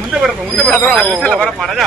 ಮುಂದೆ ಬರಪ್ಪ ಬರಪ್ಪ ರಾಜ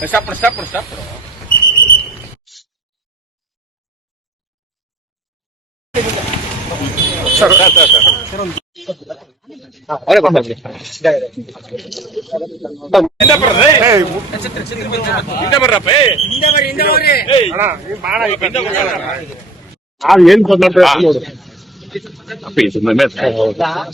best stop sir ಅವರೇ ಬರ್ತಾರೆ ಏನ್ ನೋಡು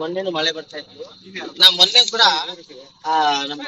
ಮೊನ್ನೆನು ಮಳೆ ಬರ್ತಾ ಇತ್ತು. ನಾ ಮೊನ್ನೆ ಕೂಡ ನಮ್ಮ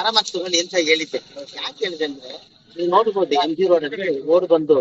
ಆರಾಮಾಗಿ ತಗೊಂಡು ಎಂತ ಹೇಳಿದ್ದೆ. ಯಾಕೆ ಹೇಳಿದೆ ಅಂದ್ರೆ ನೀವು ನೋಡ್ಬೋದು MG ರೋಡ್ ಅಲ್ಲಿ ಓಡ್ ಬಂದು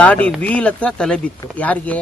ಗಾಡಿ ವೀಲ್ ಹತ್ರ ತಲೆ ಬಿತ್ತು. ಯಾರಿಗೆ?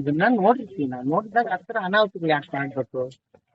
ಇದನ್ನ ನೋಡಿರ್ತೀನಿ. ನಾನು ನೋಡಿದಾಗ ಹತ್ರ ಅನಾಹುತಗಳು ಯಾಕೆ ಮಾಡ್ಬೇಕು,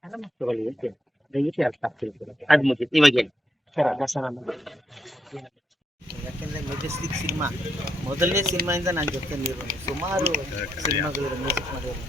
ಆರಾಮಾಗಿ ತಗೊಳ್ಳಿ ಅಂತ ದಯವಿಟ್ಟು ಅರ್ಥ ಆಗ್ತಿರ್ತೀರ. ಅದ್ ಮುಗಿತು. ಇವಾಗ ಹೇಳಿ ಯಾಕೆಂದ್ರೆ ಮೆಜೆಸ್ಟಿಕ್ ಸಿನಿಮಾ ಮೊದಲನೇ ಸಿನಿಮಾಯಿಂದ ನನ್ನ ಜೊತೆ ನೀರು ಸುಮಾರು ಸಿನಿಮಾಗಳು ಮ್ಯೂಸಿಕ್ ಮಾಡಿದ್ರು.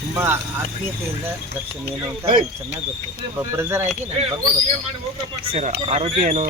ತುಂಬ ಆತ್ಮೀಯತೆಯಿಂದ ದರ್ಶನ್ ಏನು ಅಂತ ಚೆನ್ನಾಗಿ ಗೊತ್ತು. ಒಬ್ಬ ಬ್ರದರ್ ಆಗಿ ನನ್ನ ಬಗ್ಗೆ ಗೊತ್ತು. ಸರ್ ಆರೋಗ್ಯ ಏನೋ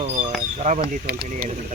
ಜ್ವರ ಬಂದಿತ್ತು ಅಂತೇಳಿ ಹೇಳಿದ್ರು.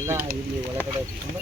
ಎಲ್ಲ ಇಲ್ಲಿ ಒಳಗಡೆ ತುಂಬ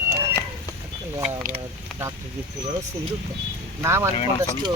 ಡಾಕ್ಟರ್ ಗೀತಗಳು ಇರುತ್ತೆ. ನಾವು ಅಂದ್ಕೊಂಡಷ್ಟು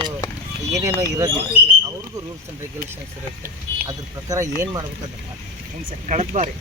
ಏನೇನೋ ಇರೋದಿಲ್ಲ. ಅವ್ರಿಗೂ ರೂಲ್ಸ್ ಆ್ಯಂಡ್ ರೆಗ್ಯುಲೇಷನ್ಸ್ ಇರುತ್ತೆ. ಅದ್ರ ಪ್ರಕಾರ ಏನು ಮಾಡ್ಬೇಕು ಅದನ್ನು ಮಾಡಿ. ಏನು ಸರ್ ಕಳೆದ ಬಾರಿ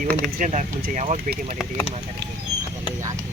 ಈ ಒಂದು ಇನ್ಸಿಡೆಂಟ್ ಆಗಿ ಮುಂಚೆ ಯಾವಾಗ ಭೇಟಿ ಮಾಡಿದ್ರಿ, ಏನು ಮಾತಾಡಿದ್ರಿ? ಅದೆಲ್ಲ ಯಾಕೆ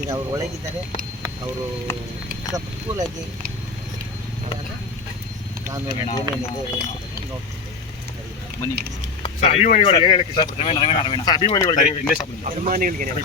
ಈಗ ಅವ್ರು ಒಳಗಿದ್ದಾರೆ. ಅವರು ಸ್ವಲ್ಪ ಕೂಲಾಗಿ ಕಾನೂನು ಏನೇನಿದೆ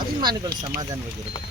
ಅಭಿಮಾನಿಗಳು ಸಮಾಧಾನವಾಗಿರ್ಬೇಕು.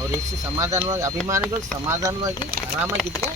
ಅವ್ರು ಎಷ್ಟು ಸಮಾಧಾನವಾಗಿ ಅಭಿಮಾನಿಗಳು ಸಮಾಧಾನವಾಗಿ ಆರಾಮಾಗಿದ್ದರೆ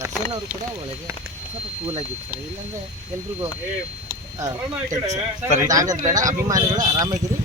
ದರ್ಶನ್ ಅವರು ಕೂಡ ಒಳಗೆ ಸ್ವಲ್ಪ ಕೂಲಾಗಿರ್ತಾರೆ. ಇಲ್ಲಾಂದರೆ ಎಲ್ರಿಗೂ ಆಗದ್ ಬೇಡ. ಅಭಿಮಾನಿಗಳು ಆರಾಮಾಗಿರಿ.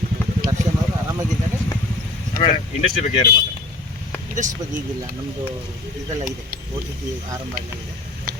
ದರ್ಶನ್ ಅವರು ಆರಾಮಾಗಿದ್ದಾರೆ. ಇಂಡಸ್ಟ್ರಿ ಬಗ್ಗೆ ಇಂಡಸ್ಟ್ರಿ ಬಗ್ಗೆ ಈಗಿಲ್ಲ. ನಮ್ಮದು ಇದೆಲ್ಲ ಇದೆ, OTT ಆರಂಭ ಆಗಿದೆ.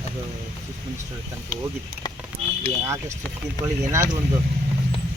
ಅದು ಚೀಫ್ ಮಿನಿಸ್ಟರ್ ತನಕ ಹೋಗಿದೆ. ಈ ಆಗಸ್ಟ್ 15 ಒಳಗೆ ಏನಾದರೂ ಒಂದು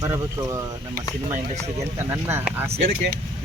ಬರಬೇಕು ನಮ್ಮ ಸಿನಿಮಾ ಇಂಡಸ್ಟ್ರಿಗೆ ಅಂತ ನನ್ನ ಆಸೆ.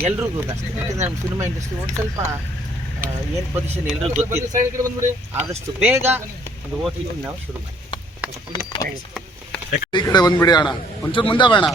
ಎಲ್ರಿಗೂ ಅಷ್ಟೇ. ಯಾಕೆಂದರೆ ನಮ್ಮ ಸಿನಿಮಾ ಇಂಡಸ್ಟ್ರಿ ಒಂದು ಸ್ವಲ್ಪ ಏನು ಪೊಸಿಷನ್ ಎಲ್ರಿಗೂ ಗೊತ್ತಿದೆ. ಆದಷ್ಟು ಬೇಗ ಒಂದು OTT ನಾವು ಶುರು ಮಾಡ್ತೀವಿ. ಈ ಕಡೆ ಬಂದ್ಬಿಡಿ ಅಣ್ಣ, ಒಂಚೂರು ಮುಂದೆ ಬೇಡ.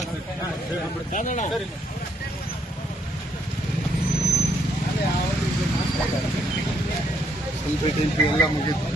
ಎಲ್ಲ ಮುಗಿತು.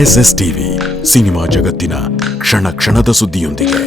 SSTV ಸಿನಿಮಾ ಜಗತ್ತಿನ ಕ್ಷಣ ಕ್ಷಣದ ಸುದ್ದಿಯೊಂದಿಗೆ.